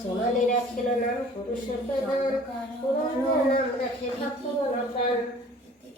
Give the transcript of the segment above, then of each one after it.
সোনালি রাখিল নাম পুরুষ প্রধান, পুরুষ নাম রাখে ভক্ত প্রাণ।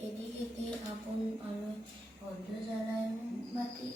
এদিকে আপন আলোয় ভদ্র জ্বালায় মোমবাতি,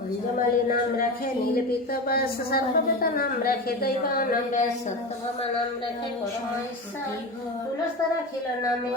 অঞ্জমালি নাম রাখে নীলপিতবাস, সর্ববেদ নাম রাখে দৈব নাম ব্যাস, সত্যভামা নাম রাখে পরমেশ্বর, তুলস রাখিল নামে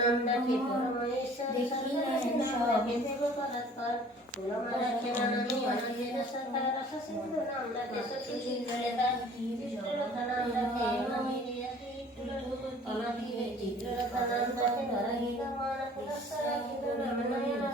নাম রাখে পরমেশ্বর, রাখে দেব পরস্পর, তুলমা রাখে নামে অনন্তের সখা, রস সিন্ধু নাম রাখে সখী চিত্রলেখা, চিত্রলেখা নাম রাখে অনাথিরে চিত্রলেখা নাম রাখে ধরাহি গমন, পুরস্ত রাখিল নাম নয়ন